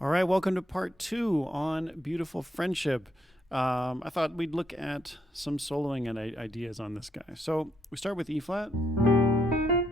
All right, welcome to part 2 on Beautiful Friendship. I thought we'd look at some soloing and ideas on this guy. So we start with E flat. And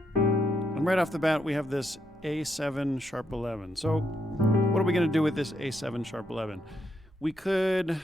right off the bat, we have this A7 sharp 11. So what are we going to do with this A7 sharp 11? We could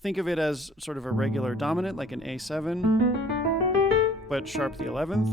think of it as sort of a regular dominant, like an A7, but sharp the 11th.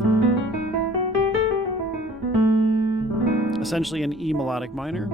Essentially an E melodic minor.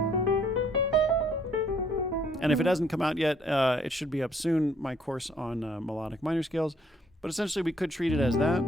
And if it hasn't come out yet, it should be up soon, my course on melodic minor scales. But essentially we could treat it as that,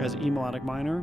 as E melodic minor.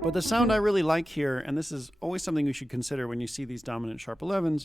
But the sound I really like here, and this is always something you should consider when you see these dominant sharp 11s,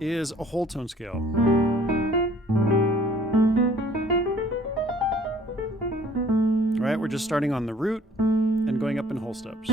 is a whole tone scale. Right, we're just starting on the root and going up in whole steps.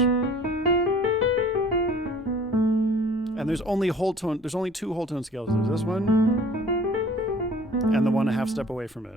And there's only two whole tone scales. There's this one and the one a half step away from it.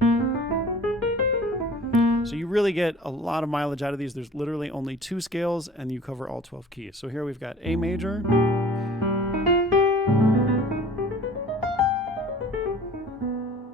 So you really get a lot of mileage out of these. There's literally only 2 scales and you cover all 12 keys. So here we've got A major,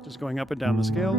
just going up and down the scale.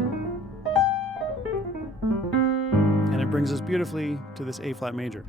And it brings us beautifully to this A flat major.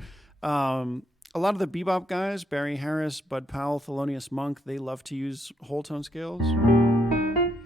A lot of the bebop guys, Barry Harris, Bud Powell, Thelonious Monk, they love to use whole tone scales.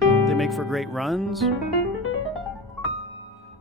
They make for great runs.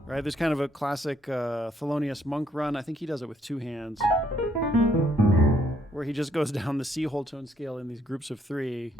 Right? There's kind of a classic Thelonious Monk run. I think he does it with 2 hands, where he just goes down the C whole tone scale in these groups of 3.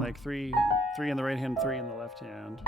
Like 3 in the right hand, 3 in the left hand.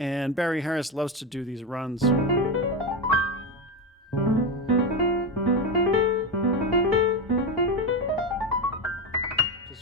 And Barry Harris loves to do these runs.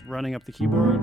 Running up the keyboard.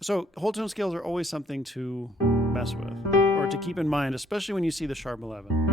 So whole tone scales are always something to mess with or to keep in mind, especially when you see the sharp 11.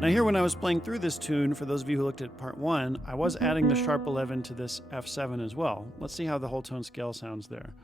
Now here when I was playing through this tune, for those of you who looked at part 1, I was adding the sharp 11 to this F7 as well. Let's see how the whole tone scale sounds there.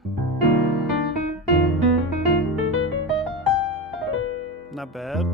Not bad.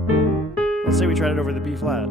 Let's say we tried it over the B flat.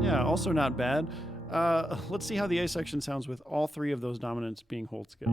Yeah, also not bad. Let's see how the A section sounds with all 3 of those dominants being whole scales.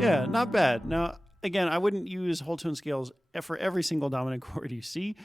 Yeah, not bad. Now, again, I wouldn't use whole tone scales for every single dominant chord you see.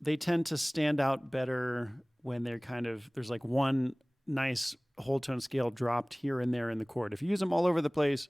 They tend to stand out better when they're there's like one nice whole tone scale dropped here and there in the chord. If you use them all over the place,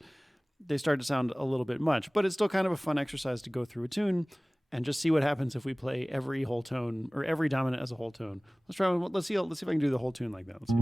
they start to sound a little bit much, but it's still kind of a fun exercise to go through a tune and just see what happens if we play every whole tone or every dominant as a whole tone. Let's see if I can do the whole tune like that. Let's see.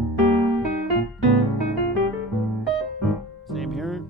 Same here.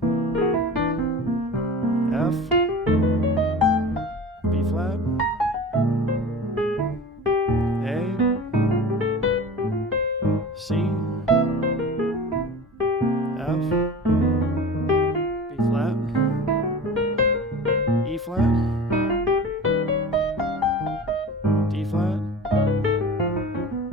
F, B flat, A, C, F, B flat, E flat, D flat,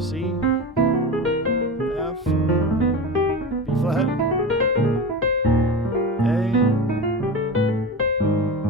C, F, B flat, A,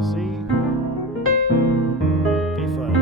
C, B flat.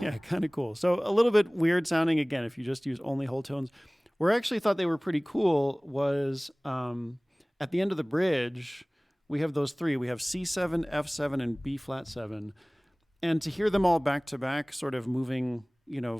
Yeah, kind of cool. So a little bit weird sounding again if you just use only whole tones. Where I actually thought they were pretty cool was at the end of the bridge, we have those 3. We have C7, F7, and B flat 7. And to hear them all back to back, sort of moving,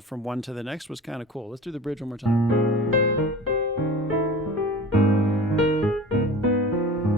from one to the next was kind of cool. Let's do the bridge one more time.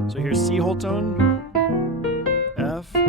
So here's C whole tone, F, B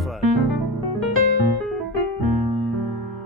flat.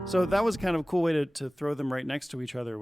So that was kind of a cool way to throw them right next to each other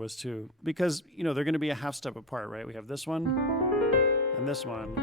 because, they're going to be a half step apart, right? We have this one and this one.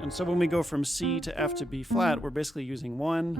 And so when we go from C to F to B flat, we're basically using one,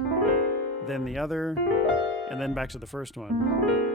then the other, and then back to the first one.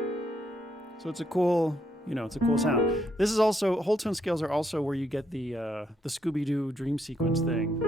So it's a cool, it's a cool sound. This is also, whole tone scales are also where you get the Scooby-Doo dream sequence thing.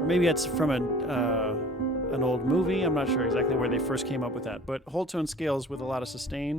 Or maybe it's from an old movie. I'm not sure exactly where they first came up with that. But whole tone scales with a lot of sustain.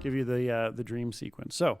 Give you the dream sequence. So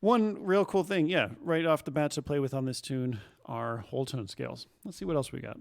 one real cool thing, right off the bat to play with on this tune are whole tone scales. Let's see what else we got.